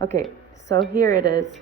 Okay, so here it is.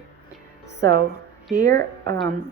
So here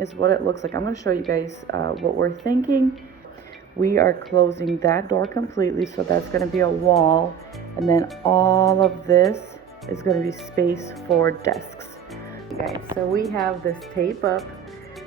is what it looks like. I'm going to show you guys what we're thinking. We are closing that door completely, so that's going to be a wall, and then all of this is going to be space for desks. Okay, so we have this tape up.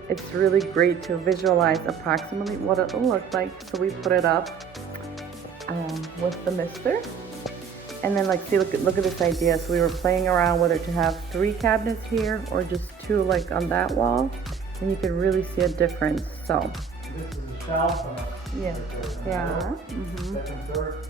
It's really great to visualize approximately what it will look like. So we put it up with the mister. And then like, see, look at this idea. So we were playing around whether to have 3 cabinets here or just 2 like on that wall. And you can really see a difference. So this is a shelf. Yeah. Second, third.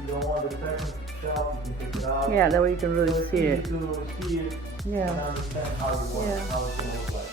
You don't want the second shelf, you can take it out. Yeah, that way you can really see it. To see it Yeah. and understand how you want it, how it's going to look like.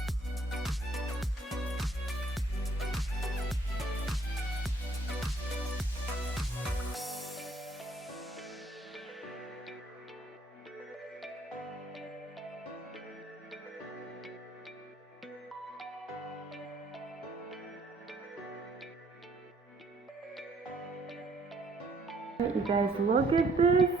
You guys, look at this.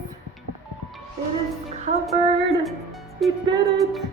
It is covered. He did it.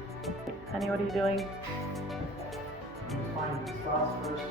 Honey, what are you doing? You find the sauce first.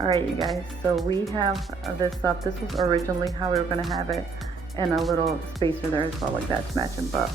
Alright, you guys, so we have this up. This was originally how we were going to have it, and a little spacer there as well, like that's matching. But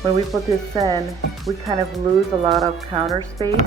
when we put this in, we kind of lose a lot of counter space.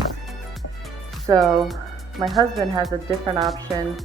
So my husband has a different option,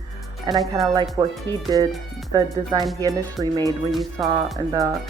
and I kind of like what he did, the design he initially made when you saw in the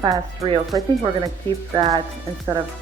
fast reel. So I think we're going to keep that instead of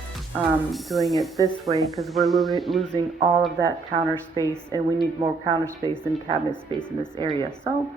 doing it this way, because we're losing all of that counter space, and we need more counter space and cabinet space in this area. So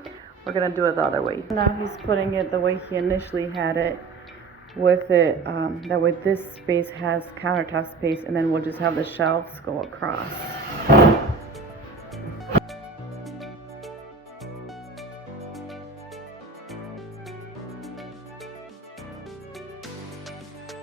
we're gonna do it the other way. Now he's putting it the way he initially had it, with it that way this space has countertop space, and then we'll just have the shelves go across.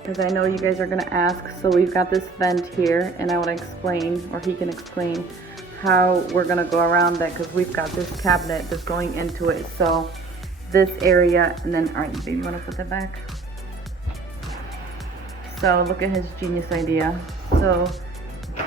Because I know you guys are going to ask, so we've got this vent here, and I want to explain, or he can explain, how we're going to go around that, because we've got this cabinet that's going into it. So this area, and then, all right, baby, you want to put that back? So look at his genius idea. So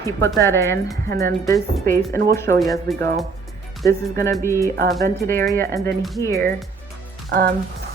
he put that in, and then this space, and we'll show you as we go. This is going to be a vented area, and then here,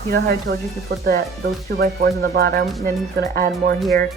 you know how I told you to put those 2x4s in the bottom, and then he's going to add more here,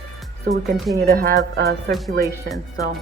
so we continue to have circulation. So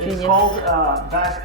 it's called back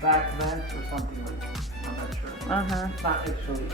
vent or something like that. I'm not sure. It's not actually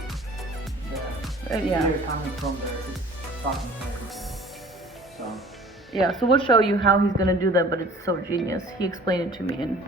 the air coming from there. It's stopping everything. So yeah, so we'll show you how he's going to do that, but it's so genius. He explained it to me, and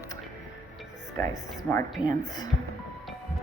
this guy's smart pants.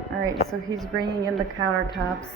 All right, so he's bringing in the countertops,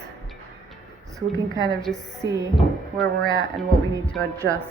so we can kind of just see where we're at and what we need to adjust.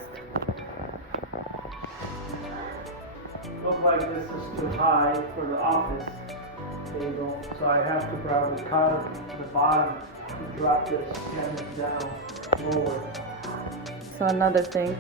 Look like this is too high for the office table, so I have to probably cut the bottom to drop this cabinet down lower. So another thing,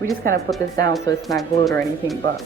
we just kind of put this down so it's not glued or anything, but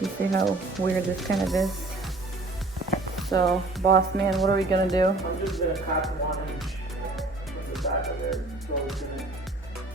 you see how weird this kind of is? So, boss man, what are we gonna do? I'm just gonna cut 1 inch from the back of it, so it's gonna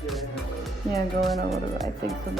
get in a little bit. Yeah, go in a little bit. I think so.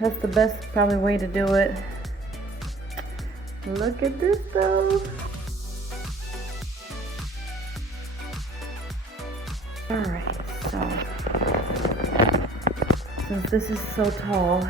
That's the best probably way to do it. Look at this though. Alright, so since this is so tall,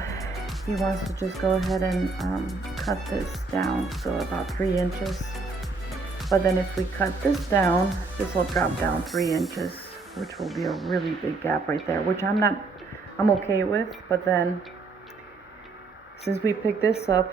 he wants to just go ahead and cut this down, so about 3 inches. But then if we cut this down, this will drop down 3 inches, which will be a really big gap right there, which I'm okay with. But then since we picked this up,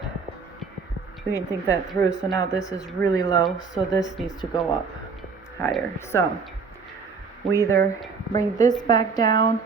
we didn't think that through, so now this is really low, so this needs to go up higher. So we either bring this back down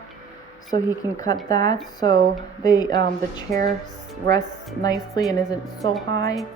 so he can cut that so the chair rests nicely and isn't so high,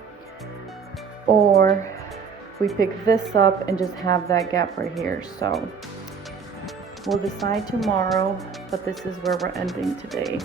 or we pick this up and just have that gap right here. So we'll decide tomorrow, but this is where we're ending today.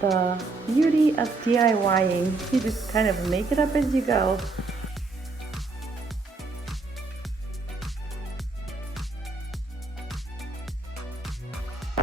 The beauty of DIYing, you just kind of make it up as you go. I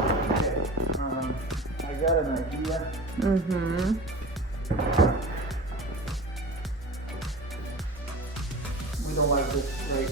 got an idea. Mm-hmm. We don't like this, right?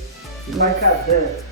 If I cut this,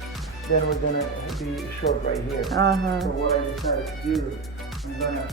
then we're gonna be short right here. Uh-huh. So what I decided to do, I'm gonna.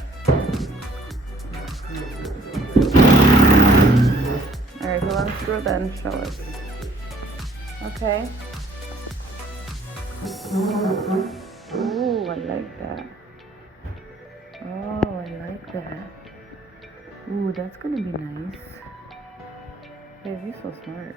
Alright, so let's screw that and show it. Okay. Ooh, I like that. Oh, I like that. Ooh, that's gonna be nice. Hey, you're so smart.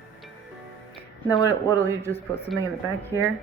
Now, what'll you just put something in the back here?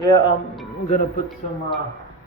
Yeah, I'm gonna put some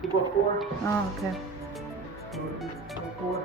2x4. Oh, okay. 2x4.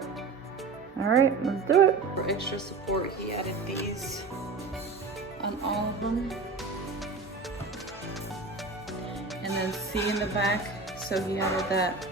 Alright, let's do it. For extra support, he added these on all of them. And then C in the back, so he added that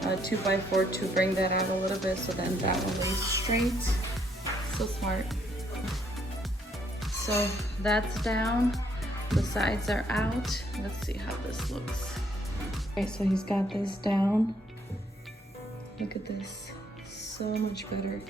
2x4 to bring that out a little bit, so then that one lays straight. So smart. So that's down, the sides are out. Let's see how this looks. Okay, so he's got this down. Look at this, so much better.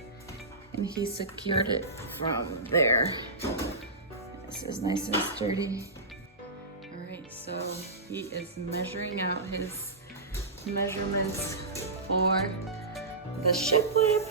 And he secured it from there. This is nice and sturdy. All right, so he is measuring out his measurements for the shiplap.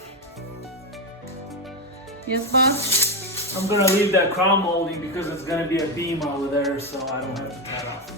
Yes, boss? I'm gonna leave that crown molding because it's gonna be a beam over there, so I don't have to cut off.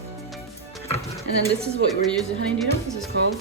And then this is what we're using. Honey, do you know what this is called?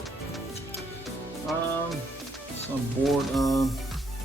Some board. I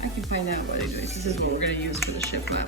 can find out what it is. This is what we're gonna use for the shiplap.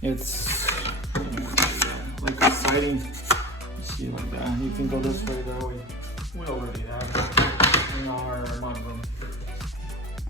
It's like a siding. You see like that. You can go this way, that way. We already have it in our mudroom.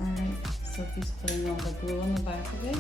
All right, so he's putting on the glue on the back of it.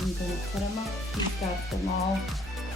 I'm gonna put them up. He's got them all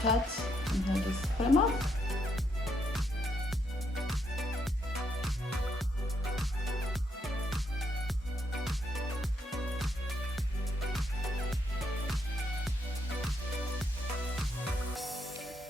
cut, and he'll just put them up.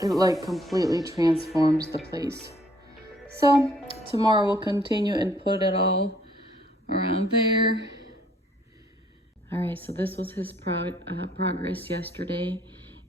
It like completely transforms the place. So tomorrow we'll continue and put it all around there. All right, so this was his progress yesterday,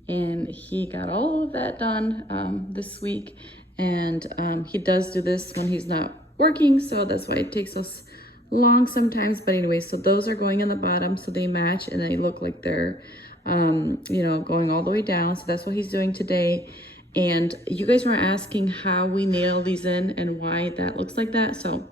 and he got all of that done this week. And he does do this when he's not working, so that's why it takes us long sometimes. But anyway, so those are going on the bottom, so they match and they look like they're you know, going all the way down. So that's what he's doing today. And you guys were asking how we nail these in and why that looks like that. So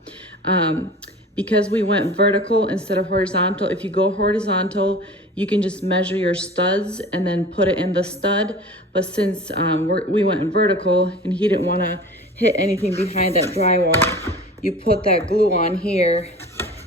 because we went vertical instead of horizontal, if you go horizontal, you can just measure your studs and then put it in the stud. But since we went vertical and he didn't want to hit anything behind that drywall, you put that glue on here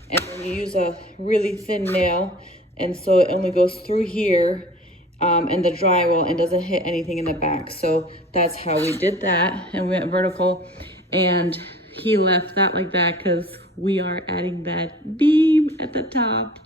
and then you use a really thin nail, and so it only goes through here and the drywall and doesn't hit anything in the back. So that's how we did that, and we went vertical, and he left that like that because we are adding that beam at the top.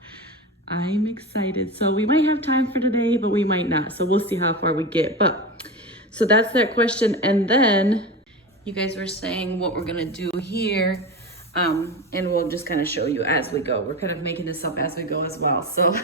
I'm excited. So we might have time for today, but we might not. So we'll see how far we get. But so that's that question. And then you guys were saying what we're gonna do here. And we'll just kind of show you as we go. We're kind of making this up as we go as well. So,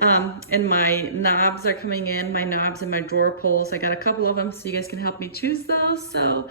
and my knobs are coming in, my knobs and my drawer pulls. I got a couple of them, so you guys can help me choose those. So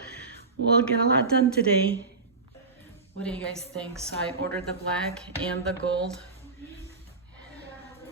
we'll get a lot done today. What do you guys think? So I ordered the black and the gold.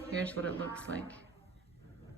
Here's what it looks like.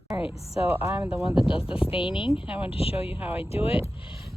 All right, so I'm the one that does the staining. I want to show you how I do it.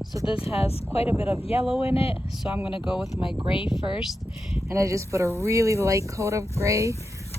So this has quite a bit of yellow in it, so I'm gonna go with my gray first, and I just put a really light coat of gray.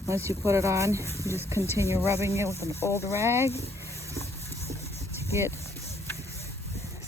Once you put it on, you just continue rubbing it with an old rag to get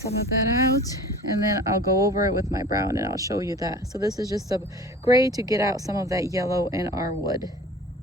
some of that out, and then I'll go over it with my brown and I'll show you that. So this is just a gray to get out some of that yellow in our wood.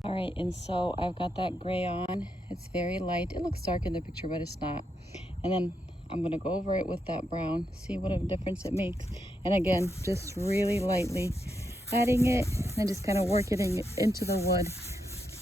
All right, and so I've got that gray on. It's very light. It looks dark in the picture, but it's not. And then I'm gonna go over it with that brown, see what a difference it makes. And again, just really lightly adding it and just kind of working it into the wood.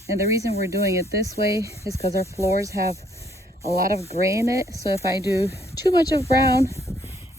And the reason we're doing it this way is because our floors have a lot of gray in it. So if I do too much of brown,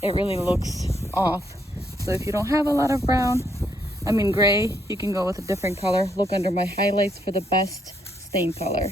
it really looks off. So if you don't have a lot of gray, you can go with a different color. Look under my highlights for the best stain color.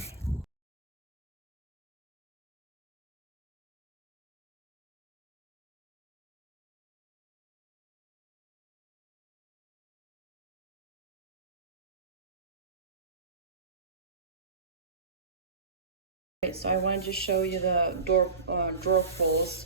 So I wanted to show you the drawer pulls.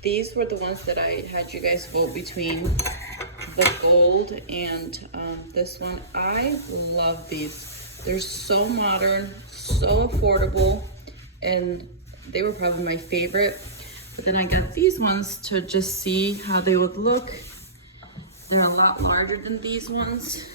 These were the ones that I had you guys vote between the gold and this one. I love these. They're so modern, so affordable, and they were probably my favorite. But then I got these ones to just see how they would look. They're a lot larger than these ones.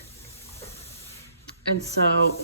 And so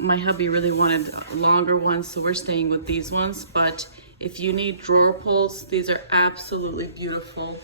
my hubby really wanted longer ones, so we're staying with these ones. But if you need drawer pulls, these are absolutely beautiful.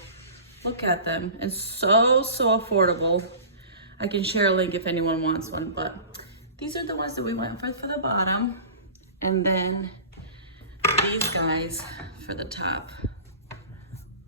Look at them, and so affordable. I can share a link if anyone wants one, but these are the ones that we went for the bottom, and then these guys for the top.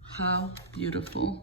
How beautiful.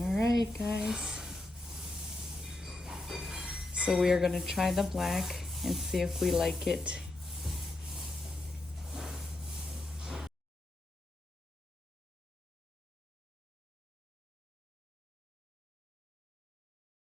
All right, guys. So we are gonna try the black and see if we like it.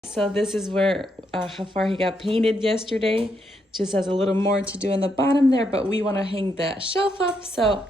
So this is where how far he got painted yesterday. Just has a little more to do in the bottom there, but we want to hang that shelf up. So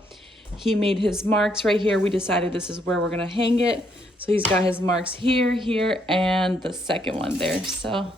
he made his marks right here. We decided this is where we're gonna hang it. So he's got his marks here, here, and the second one there. So,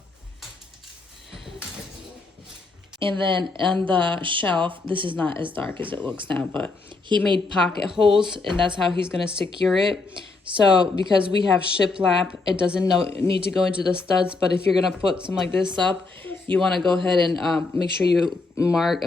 and then on the shelf, this is not as dark as it looks now, but he made pocket holes, and that's how he's gonna secure it. So because we have shiplap, it doesn't need to go into the studs, but if you're gonna put something like this up, you wanna go ahead and make sure you mark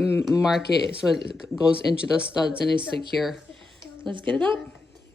it so it goes into the studs and is secure. Let's get it up.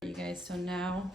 You guys, so now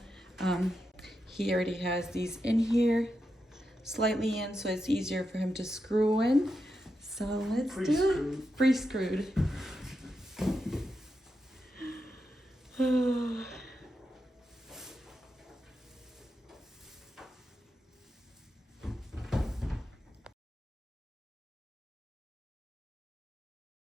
he already has these in here, slightly in, so it's easier for him to screw in. So let's do it. Pre-screwed.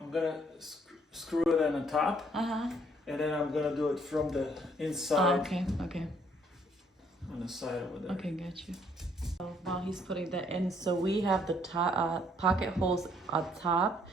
I'm gonna screw it on the top, and then I'm gonna do it from the inside. Okay. On the side over there. Okay, got you. So while he's putting that in, so we have the top pocket holes on top,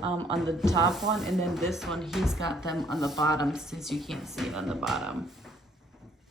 on the top one, and then this one he's got them on the bottom since you can't see it on the bottom.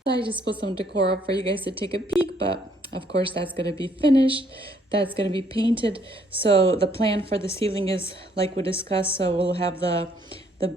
I just put some decor up for you guys to take a peek, but of course that's going to be finished. That's going to be painted. So the plan for the ceiling is like we discussed. So we'll have the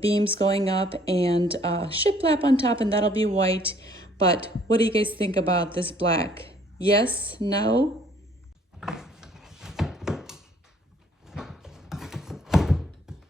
beams going up and shiplap on top, and that'll be white. But what do you guys think about this black? Yes? No?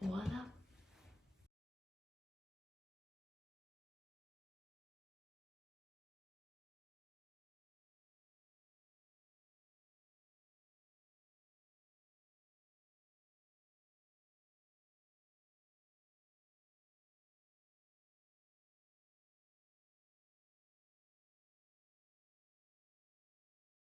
What up?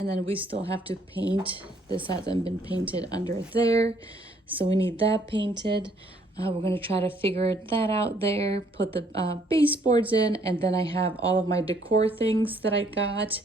And then we still have to paint. This hasn't been painted under there, so we need that painted. We're gonna try to figure that out there, put the baseboards in, and then I have all of my decor things that I got.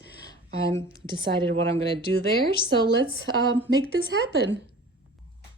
I'm decided what I'm gonna do there. So let's make this happen.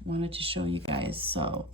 Wanted to show you guys, so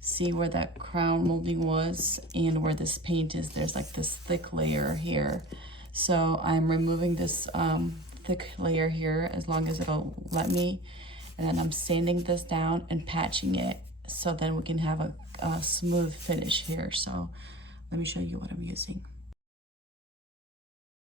see where that crown molding was and where this paint is. There's like this thick layer here. So I'm removing this thick layer here as long as it'll let me. And then I'm sanding this down and patching it so then we can have a smooth finish here. So let me show you what I'm using.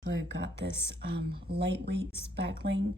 So I've got this lightweight spackling,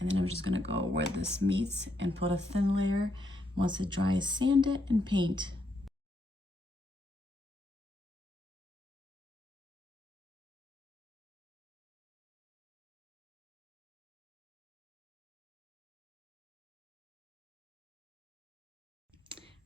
and then I'm just gonna go where this meets and put a thin layer. Once it dries, sand it and paint.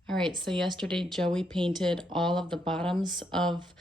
All right, so yesterday Joey painted all of the bottoms of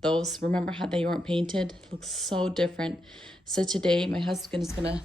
those. Remember how they weren't painted? Looks so different. So today my husband is gonna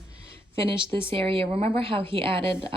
finish this area. Remember how he added,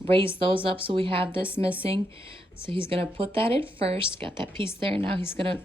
raised those up so we have this missing? So he's gonna put that in first. Got that piece there. Now he's gonna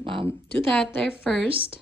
do that there first.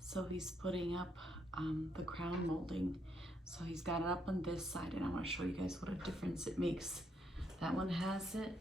So he's putting up the crown molding. So he's got it up on this side, and I want to show you guys what a difference it makes. That one has it,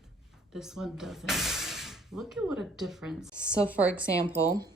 this one doesn't. Look at what a difference. So for example,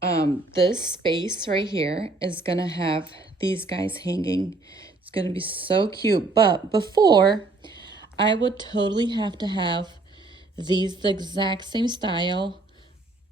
this space right here is gonna have these guys hanging. It's gonna be so cute. But before, I would totally have to have these the exact same style,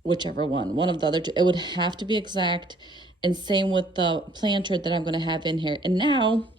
whichever one of the other two. It would have to be exact, and same with the planter that I'm going to have in here. And now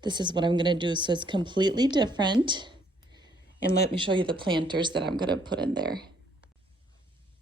this is what I'm going to do. So it's completely different. And let me show you the planters that I'm going to put in there.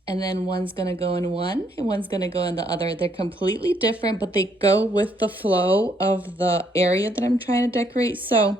And then one's going to go in one and one's going to go in the other. They're completely different, but they go with the flow of the area that I'm trying to decorate. So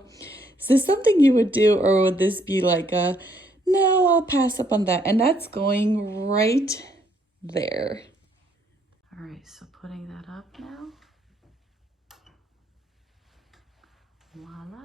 is this something you would do, or would this be like a, no, I'll pass up on that? And that's going right there. All right, so putting that up now. Voila.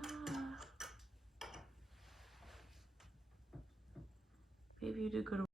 Baby, you do good.